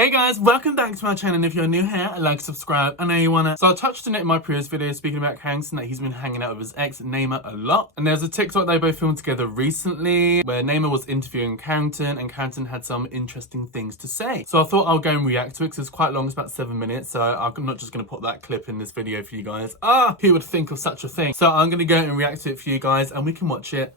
Hey guys, welcome back to my channel, and if you're new here, like, subscribe, I know you wanna. So I touched on it in my previous video speaking about Carrington, that he's been hanging out with his ex, Naima, a lot. And there's a TikTok they both filmed together recently where Naima was interviewing Carrington and Carrington had some interesting things to say. So I thought I'll go and react to it because it's quite long, it's about 7 minutes. So I'm not just gonna put that clip in this video for you guys. Who would think of such a thing? So I'm gonna go and react to it for you guys and we can watch it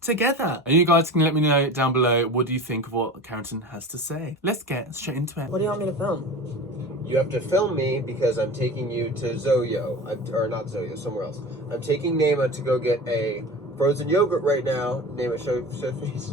together. And you guys can let me know down below, what do you think of what Carrington has to say? Let's get straight into it. What do you want me to film? You have to film me because I'm taking you to Zoyo, or not Zoyo, somewhere else. I'm taking Naima to go get a frozen yogurt right now. Naima, show face.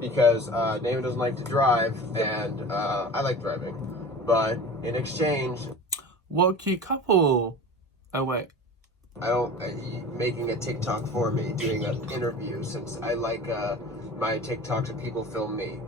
Because Naima doesn't like to drive, and I like driving. But in exchange... What a cute couple. Oh wait. Making a TikTok for me, doing an interview, since I like my TikToks and people film me.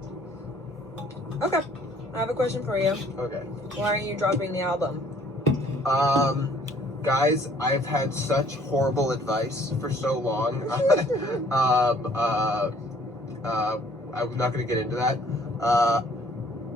Okay, I have a question for you. Okay. Why are you dropping the album? Guys, I've had such horrible advice for so long. I'm not gonna get into that.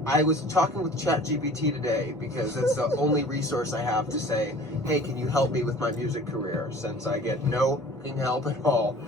I was talking with ChatGPT today because it's the only resource I have to say, hey, can you help me with my music career? Since I get no help at all,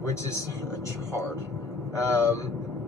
which is hard.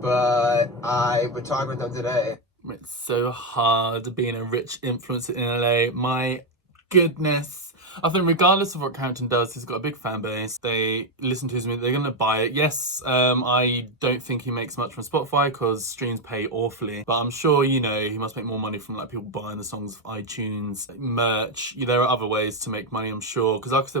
But I would talk with them today. It's so hard being a rich influencer in LA. My goodness. I think regardless of what Carrington does, he's got a big fan base. They listen to his music, they're gonna buy it. Yes, I don't think he makes much from Spotify because streams pay awfully. But I'm sure, you know, he must make more money from like people buying the songs off iTunes, merch. There are other ways to make money, I'm sure. Because like I said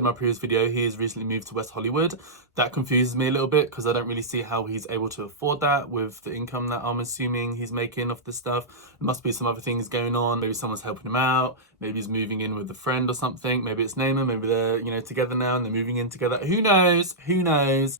in my previous video, he has recently moved to West Hollywood. That confuses me a little bit because I don't really see how he's able to afford that with the income that I'm assuming he's making off this stuff. There must be some other things going on. Maybe someone's helping him out. Maybe he's moving in with a friend or something. Maybe it's Naima. Maybe they're, you know, together now and they're moving in together. Who knows? Who knows?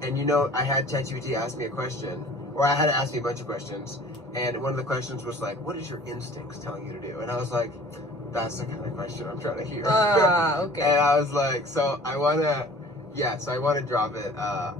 And you know, I had ChatGPT ask me a question, or I had to ask me a bunch of questions. And one of the questions was like, what is your instincts telling you to do? And I was like, that's the kind of question I'm trying to hear. Okay. And I was like, so I want to drop it. I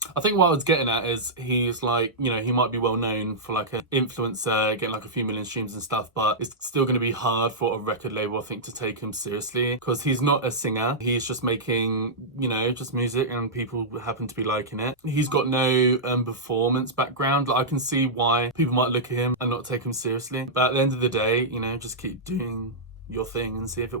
think what I was getting at is he's like, you know, he might be well known for like an influencer, getting like a few million streams and stuff, but it's still going to be hard for a record label, I think, to take him seriously because he's not a singer. He's just making, you know, just music and people happen to be liking it. He's got no performance background. Like, I can see why people might look at him and not take him seriously. But at the end of the day, you know, just keep doing your thing and see if it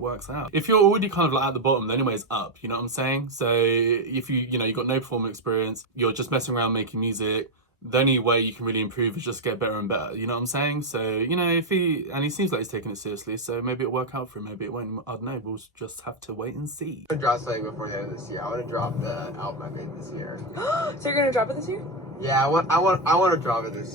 works out. If you're already kind of like at the bottom, the only way is up, you know what I'm saying? So if you know, you've got no performance experience, you're just messing around making music, the only way you can really improve is just get better and better, you know what I'm saying? So, you know, he seems like he's taking it seriously, so maybe it'll work out for him, maybe it won't. I don't know, we'll just have to wait and see. I want to drop something before the end of this year. I want to drop the album I made this year. So you're gonna drop it this year? Yeah, I want to drop it this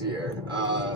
year.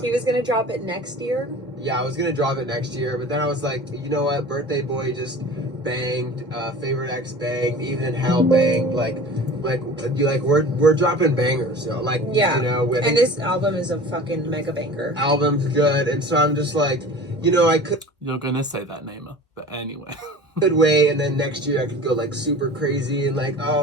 He was gonna drop it next year? Yeah, I was gonna drop it next year, but then I was like, you know what? Birthday Boy just banged. Favorite X banged. Even in Hell banged. We're dropping bangers, you know. Like, yeah. You know, and this album is a fucking mega banger. Album's good, and so I'm just like, you know, I could. You're gonna say that, Naima, but anyway. Good way, and then next year I could go like super crazy and like, oh,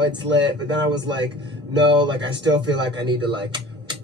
it's lit. But then I was like, no, like I still feel like I need to like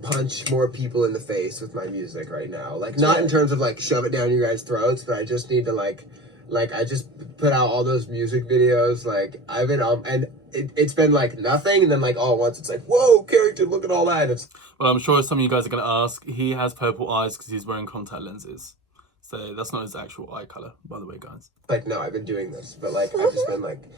punch more people in the face with my music right now. Like, not in terms of like shove it down your guys' throats, but I just need to like I just put out all those music videos. Like, I've been and it's been like nothing, and then like all at once it's like, whoa, Carrington, look at all that. Well, I'm sure some of you guys are gonna ask, he has purple eyes because he's wearing contact lenses. So that's not his actual eye color, by the way, guys. Like, no, I've been doing this, but like I've just been like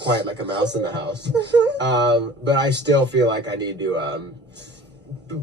quiet like a mouse in the house. But I still feel like I need to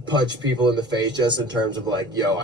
punch people in the face, just in terms of like, yo.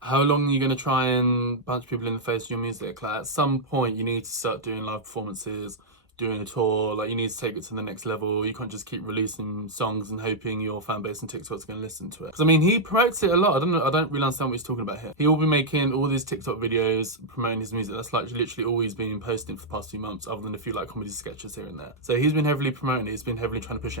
How long are you gonna try and punch people in the face with your music? Like, at some point you need to start doing live performances, doing a tour. Like, you need to take it to the next level. You can't just keep releasing songs and hoping your fan base and TikTok's gonna listen to it. Because I mean, he promotes it a lot. I don't really understand what he's talking about here. He will be making all these TikTok videos promoting his music. That's like literally all he's been posting for the past few months, other than a few like comedy sketches here and there. So he's been heavily promoting it. He's been heavily trying to push it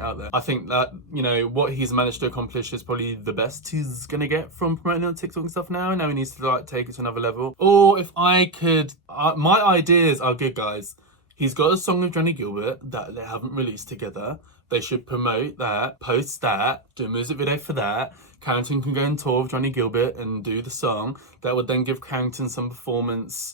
out there. I think that, you know, what he's managed to accomplish is probably the best he's gonna get from promoting on TikTok and stuff now. Now he needs to like take it to another level. Or if I could, my ideas are good, guys. He's got a song with Johnny Gilbert that they haven't released together. They should promote that, post that, do a music video for that, Carrington can go and tour with Johnny Gilbert and do the song. That would then give Carrington some performance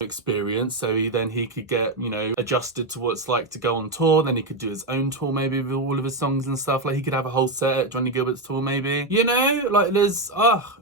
experience, so he could get, you know, adjusted to what it's like to go on tour. Then he could do his own tour maybe with all of his songs and stuff. Like he could have a whole set at Johnny Gilbert's tour maybe. You know, like there's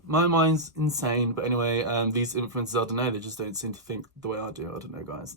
my mind's insane. But anyway, these influencers, I don't know, they just don't seem to think the way I do. I don't know, guys.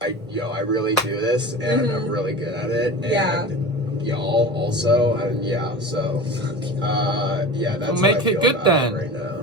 I really do this, and I'm really good at it. Yeah. And y'all also, and yeah, so that's Make how I it feel good about then. it right now.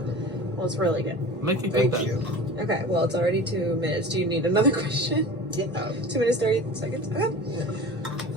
Well, it's really good. Make it good Thank then. you. Okay, well, it's already 2 minutes. Do you need another question? Yeah. 2 minutes, 30 seconds. Okay.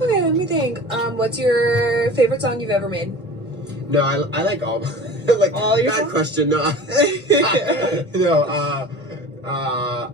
Okay, let me think. What's your favorite song you've ever made? No, I like all like all your that songs? question. No, no.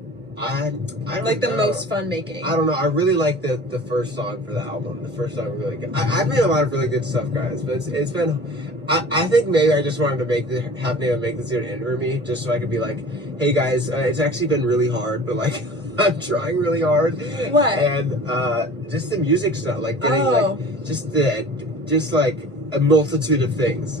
I don't Like the know. most fun making. I don't know. I really like the first song for the album. The first song really good. I've made a lot of really good stuff, guys, but it's been. I think maybe I just wanted to have Neva make this an end for me, just so I could be like, hey guys, it's actually been really hard, but like I'm trying really hard. What? And just the music stuff, like getting Oh. like just like a multitude of things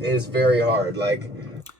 is very hard. Like.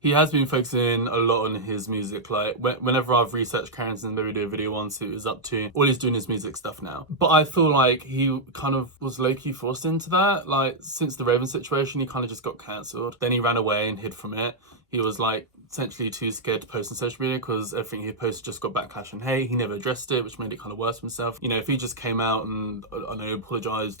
He has been focusing a lot on his music. Like, whenever I've researched Carrington, maybe do a video on who he's up to, all he's doing is music stuff now. But I feel like he kind of was low-key forced into that. Like, since the Raven situation, he kind of just got cancelled. Then he ran away and hid from it. He was, like, essentially too scared to post on social media because everything he posted just got backlash and hate. He never addressed it, which made it kind of worse for himself. You know, if he just came out and, I don't know, apologised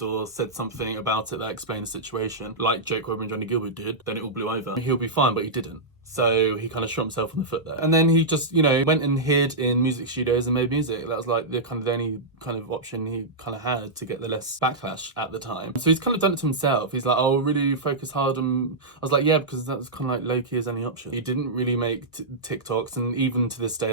or said something about it that explained the situation, like Jake Weber and Johnny Gilbert did, then it all blew over. He'll be fine, but he didn't. So he kind of shot himself in the foot there. And then he just, you know, went and hid in music studios and made music. That was like the only kind of option he kind of had to get the less backlash at the time. So he's kind of done it to himself. He's like, oh, really focus hard on... I was like, yeah, because that was kind of like low-key as any option. He didn't really make TikToks, and even to this day,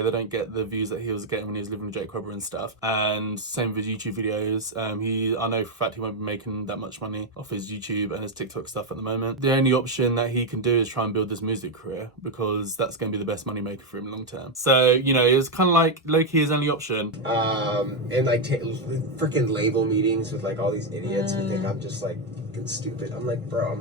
they don't get the views that he was getting when he was living with Jake Weber and stuff. And same with YouTube videos. I know for a fact he won't be making that much money off his YouTube and his TikTok stuff at the moment. The only option that he can do is try and build this music career, because that's going to be the best money maker for him long term. So, you know, it's kind of like low-key his only option. And like freaking label meetings with like all these idiots who think I'm just like fucking stupid. I'm like, bro,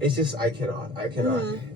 it's just, I cannot.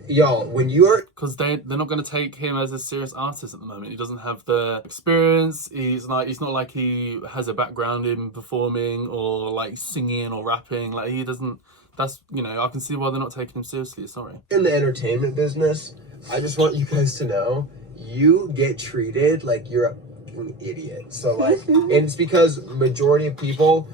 Y'all, when you are... Because they're not going to take him as a serious artist at the moment. He doesn't have the experience. He's not like he has a background in performing or like singing or rapping. Like he doesn't... That's, you know, I can see why they're not taking him seriously. Sorry. In the entertainment business, I just want you guys to know, you get treated like you're a fucking idiot. So like, and it's because majority of people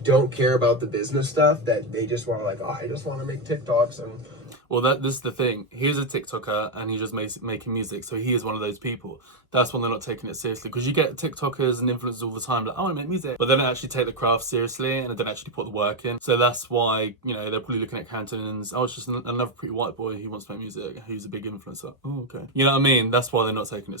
don't care about the business stuff, that they just want to like, oh, I just want to make TikToks and... Well, this is the thing. He's a TikToker and he just making music, so he is one of those people. That's when they're not taking it seriously. Because you get TikTokers and influencers all the time, like, I want to make music. But they don't actually take the craft seriously and they don't actually put the work in. So that's why, you know, they're probably looking at Carrington and, oh, it's just another pretty white boy who wants to make music, who's a big influencer. Oh, okay. You know what I mean? That's why they're not taking it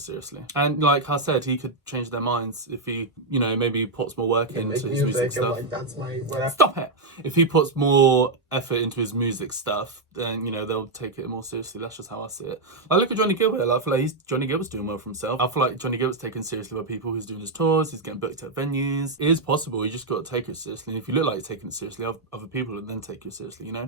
seriously. And like I said, he could change their minds if he, you know, maybe puts more work into his music stuff. Like, that's my... Whatever. Stop it! If he puts more effort into his music stuff, then, you know, they'll take it more seriously. That's just how I see it. I look at Johnny Gilbert. I feel like Johnny Gilbert's doing well for himself. I feel like Johnny Gilbert's taken seriously by people. He's doing his tours. He's getting booked at venues. It is possible. You just got to take it seriously. And if you look like you're taking it seriously, other people will then take you seriously, you know?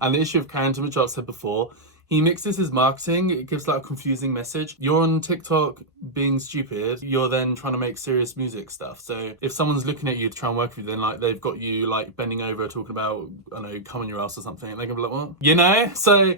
And the issue of Carrington, which I've said before, he mixes his marketing. It gives like a confusing message. You're on TikTok being stupid. You're then trying to make serious music stuff. So if someone's looking at you to try and work with you, then like they've got you like bending over talking about, I don't know, cum in your ass or something. And they're going to be like, what? You know? So...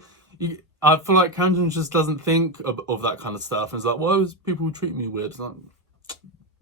I feel like Carrington just doesn't think of that kind of stuff. And it's like, why was people treat me weird? It's like,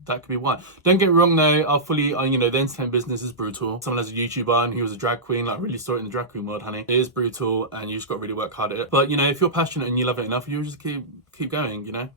that could be why. Don't get me wrong though, you know, the entertainment business is brutal. Someone has a YouTuber and he was a drag queen, like really saw it in the drag queen world, honey. It is brutal and you just got to really work hard at it. But, you know, if you're passionate and you love it enough, you'll just keep going, you know,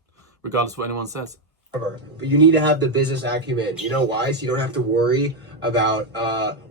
regardless of what anyone says. But you need to have the business acumen. You know why? So you don't have to worry about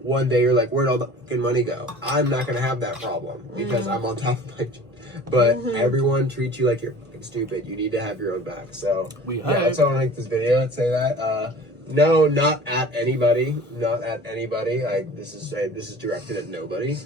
one day you're like, where'd all the fucking money go? I'm not going to have that problem because I'm on top of my... But everyone treats you like you're fucking stupid. You need to have your own back. So that's why I want to make this video and say that. No, not at anybody. Not at anybody. This is directed at nobody.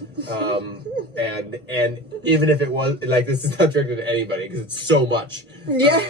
And even if it was like, this is not directed at anybody because it's so much. Yeah.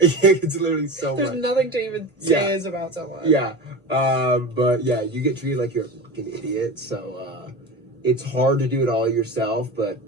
It's literally so much. There's nothing to even say is about someone. Yeah. But yeah, you get treated like you're a fucking idiot. So it's hard to do it all yourself, but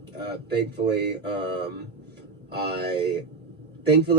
Thankfully,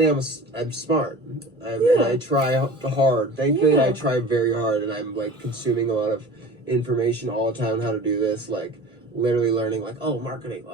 I'm smart. And I try hard. Thankfully, I try very hard, and I'm like consuming a lot of information all the time on how to do this. Like literally learning, like marketing,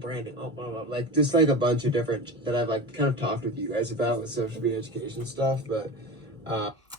branding, blah, blah. Like just like a bunch of different that I've like kind of talked with you guys about with social media education stuff. But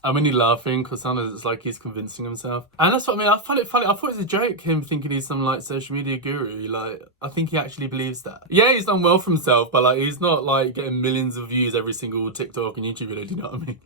I'm only laughing because sometimes it's like he's convincing himself. And that's what I mean. I find it funny. I thought it was a joke, him thinking he's some like social media guru. Like, I think he actually believes that. Yeah, he's done well for himself, but like he's not like getting millions of views every single TikTok and YouTube video. Do you know what I mean?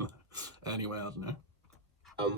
Anyway, I don't know.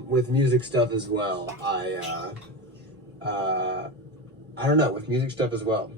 With music stuff as well, I don't know, with music stuff as well.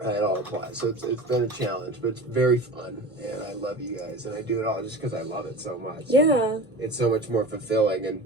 It all applies. So it's been a challenge, but it's very fun, and I love you guys, and I do it all just because I love it so much. Yeah. It's so much more fulfilling and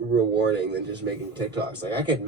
rewarding than just making TikToks. Like I could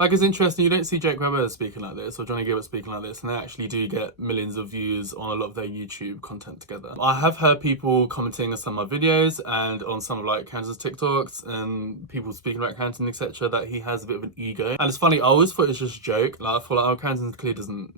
like, it's interesting, you don't see Jake Webber speaking like this or Johnny Gilbert speaking like this, and they actually do get millions of views on a lot of their YouTube content together. I have heard people commenting on some of my videos and on some of like Carrington's TikToks and people speaking about Carrington, etc., that he has a bit of an ego. And it's funny, I always thought it was just a joke. Like, I thought like, Carrington clearly doesn't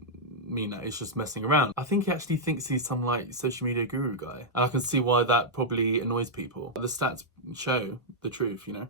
mean that, he's just messing around. I think he actually thinks he's some like social media guru guy, and I can see why that probably annoys people. The stats show the truth, you know.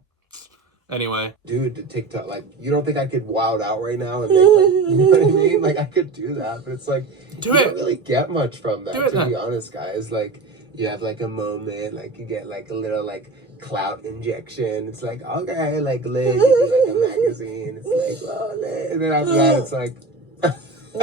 Anyway, dude, to TikTok, like, you don't think I could wild out right now and make, like, you know what I mean? Like, I could do that, but it's like, you don't really get much from that, to be honest, guys. Like, you have like a moment, like you get like a little like clout injection. It's like, okay, like lit, you do like a magazine. It's like, oh, lit. And then after that, it's like,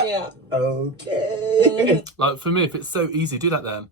yeah, okay. Like, for me, if it's so easy, do that then.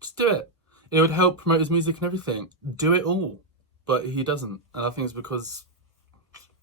Just do it. It would help promote his music and everything. Do it all. But he doesn't. And I think it's because,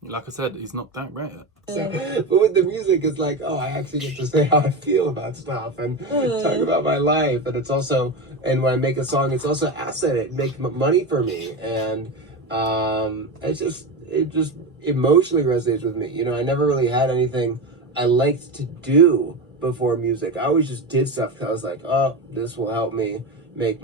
like I said, he's not that great at it. So, but with the music, it's like, oh, I actually get to say how I feel about stuff and talk about my life. And it's also, and when I make a song, it's also asset. It makes money for me. And it just emotionally resonates with me. You know, I never really had anything I liked to do before music. I always just did stuff because I was like, oh, this will help me make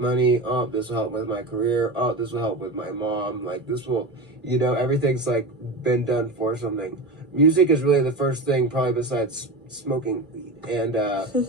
money. Oh, this will help with my career. Oh, this will help with my mom. Like, this will, you know, everything's like been done for something. Music is really the first thing, probably besides smoking weed and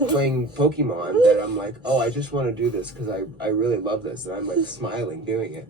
playing Pokemon, that I'm like, oh, I just want to do this because I really love this, and I'm like smiling doing it.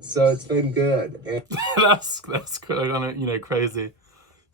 So it's been good. And that's kind of, you know, crazy.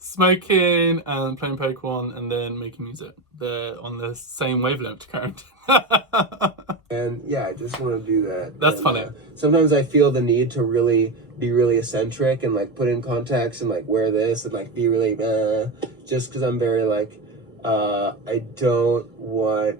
Smoking and playing Pokemon and then making music. They're on the same wavelength to Carrington. And yeah, I just want to do that. That's funny. Sometimes I feel the need to really be really eccentric and like put in contacts and like wear this and like be really just because I'm very like I don't want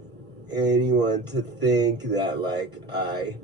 anyone to think that like I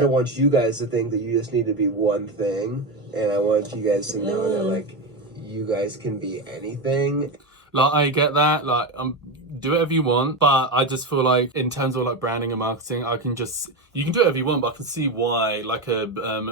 don't want you guys to think that you just need to be one thing, and I want you guys to know that like you guys can be anything. Like, I get that, like, do whatever you want, but I just feel like in terms of like branding and marketing, you can do whatever you want, but I can see why like a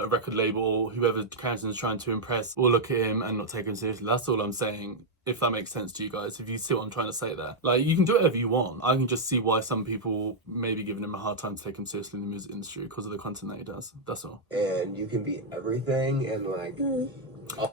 record label or whoever Carrington is trying to impress will look at him and not take him seriously. That's all I'm saying, if that makes sense to you guys, if you see what I'm trying to say there. Like, you can do whatever you want. I can just see why some people may be giving him a hard time to take him seriously in the music industry because of the content that he does. That's all. And you can be everything, and like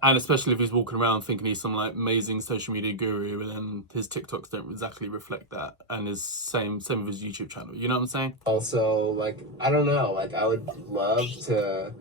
and especially if he's walking around thinking he's some like amazing social media guru, and then his TikToks don't exactly reflect that, and his same with his YouTube channel. You know what I'm saying? Also, like, I don't know, like, I would love to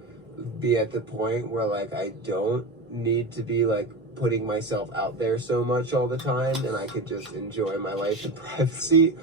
be at the point where like I don't need to be like putting myself out there so much all the time, and I could just enjoy my life in privacy.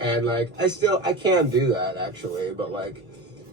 And like I can do that actually, but like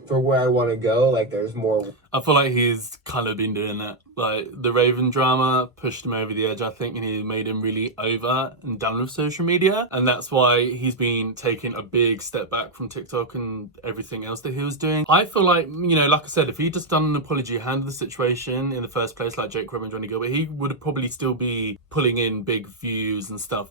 for where I want to go, like there's more. I feel like he's kind of been doing that. Like, the Raven drama pushed him over the edge, I think, and he made him really over and done with social media. And that's why he's been taking a big step back from TikTok and everything else that he was doing. I feel like, you know, like I said, if he'd just done an apology, handled the situation in the first place, like Jake Webber and Johnny Gilbert, he would probably still be pulling in big views and stuff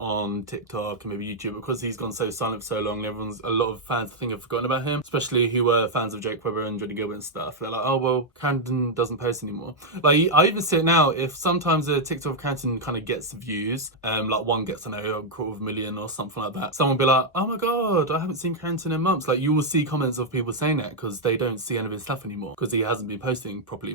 on TikTok and maybe YouTube, because he's gone so silent for so long. And a lot of fans, I think, have forgotten about him, especially who were fans of Jake Webber and Johnny Gilbert and stuff. They're like, oh, well, Carrington doesn't post anymore. Like, I even see it now, if sometimes a TikTok of Carrington kind of gets views, like one gets, I don't know, 250,000 or something like that, someone will be like, oh my god, I haven't seen Carrington in months. Like, you will see comments of people saying that because they don't see any of his stuff anymore because he hasn't been posting properly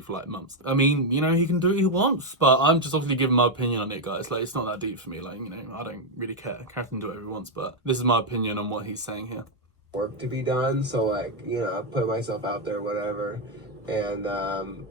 for like months. I mean, you know, he can do what he wants, but I'm just obviously giving my opinion on it, guys. Like, it's not that deep for me. Like, you know, I don't really care. Carrington can do whatever he wants, but this is my opinion on what he's saying here. Work to be done, so like, you know, I put myself out there, whatever. And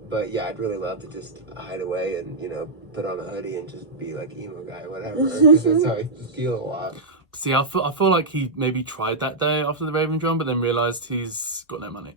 but yeah, I'd really love to just hide away and, you know, put on a hoodie and just be like emo guy, whatever, because that's how I feel a lot. See, I feel like he maybe tried that day after the Raven Drum, but then realised he's got no money.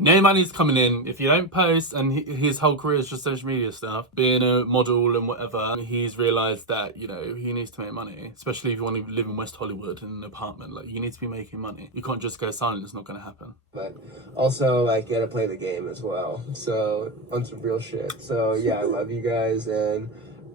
No money's coming in. If you don't post, and his whole career is just social media stuff, being a model and whatever, he's realised that, you know, he needs to make money, especially if you want to live in West Hollywood in an apartment. Like, you need to be making money. You can't just go silent. It's not going to happen. But also, like, you gotta play the game as well. So, on some real shit. So, yeah, I love you guys, and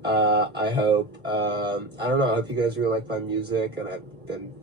I hope, I don't know, I hope you guys really like my music, and I've been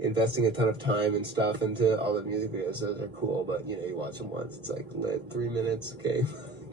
investing a ton of time and stuff into all the music videos. Those are cool, but, you know, you watch them once, it's like lit, 3 minutes, okay,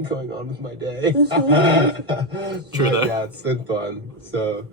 going on with my day. True though. Yeah, it's been fun. So,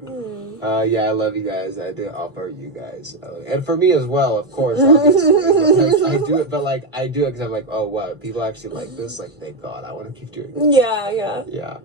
yeah, I love you guys. I do all for you guys. And for me as well, of course, obviously. I do it, but, like, I do it because I'm like, oh, wow, people actually like this. Like, thank God, I want to keep doing this. Yeah. Yeah.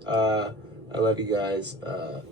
I love you guys.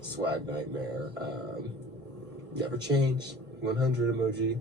Swag Nightmare. Never change. 100 emoji.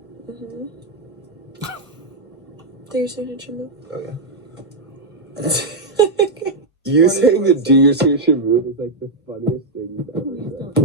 Do your signature move. Oh, yeah. You saying the do your signature move is like the funniest thing you've ever said.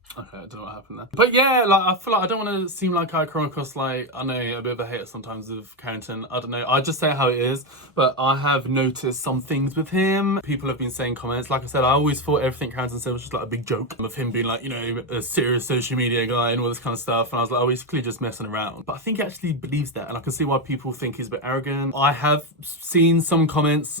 Okay, I don't know what happened there. But yeah, like, I feel like I don't want to seem like I come across like, I know, a bit of a hater sometimes of Carrington. I don't know. I just say how it is. But I have noticed some things with him. People have been saying comments. Like I said, I always thought everything Carrington said was just like a big joke of him being like, you know, a serious social media guy and all this kind of stuff. And I was like, oh, he's clearly just messing around. But I think he actually believes that. And I can see why people think he's a bit arrogant. I have seen some comments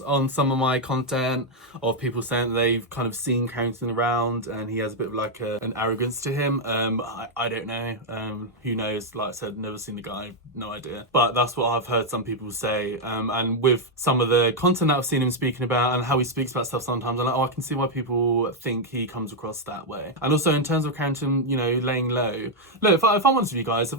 on some of my content of people saying that they've kind of seen Carrington around and he has a bit of like an arrogance to him. I don't know. Who knows? Like I said, never seen the guy, no idea. But that's what I've heard some people say. And with some of the content that I've seen him speaking about and how he speaks about stuff sometimes, I'm like, oh, I can see why people think he comes across that way. And also in terms of Carrington, you know, laying low. Look, if I'm honest with you guys, if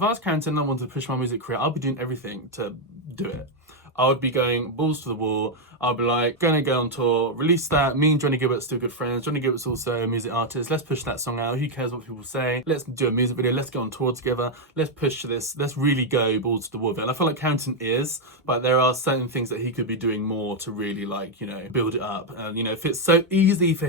I was Carrington and I wanted to push my music career, I'd be doing everything to do it. I would be going balls to the wall. I'd be like, gonna go on tour, release that. Me and Johnny Gilbert's still good friends. Johnny Gilbert's also a music artist. Let's push that song out. Who cares what people say? Let's do a music video. Let's go on tour together. Let's push this. Let's really go balls to the wall. And I feel like Carrington is, but there are certain things that he could be doing more to really, like, you know, build it up. And, you know, if it's so easy for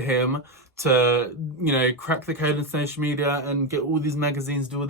him to, you know, crack the code in social media and get all these magazines, do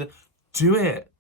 it.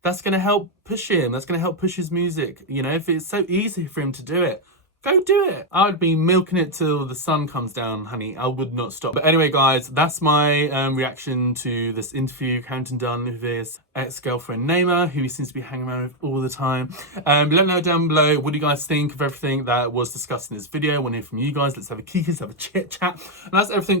That's going to help push him. That's going to help push his music. You know, if it's so easy for him to do it, go do it. I would be milking it till the sun comes down, honey. I would not stop. But anyway, guys, that's my reaction to this interview Carrington done with his ex-girlfriend Naima, who he seems to be hanging around with all the time. Let me know down below, what do you guys think of everything that was discussed in this video? I want to hear from you guys. Let's have a kiki, let's have a chit chat. And that's everything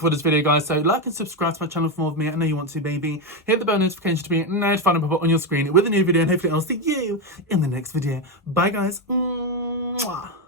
for this video, guys. So like and subscribe to my channel for more of me. I know you want to, baby. Hit the bell notification to be notified and pop up on your screen with a new video. And hopefully I'll see you in the next video. Bye, guys. Mwah.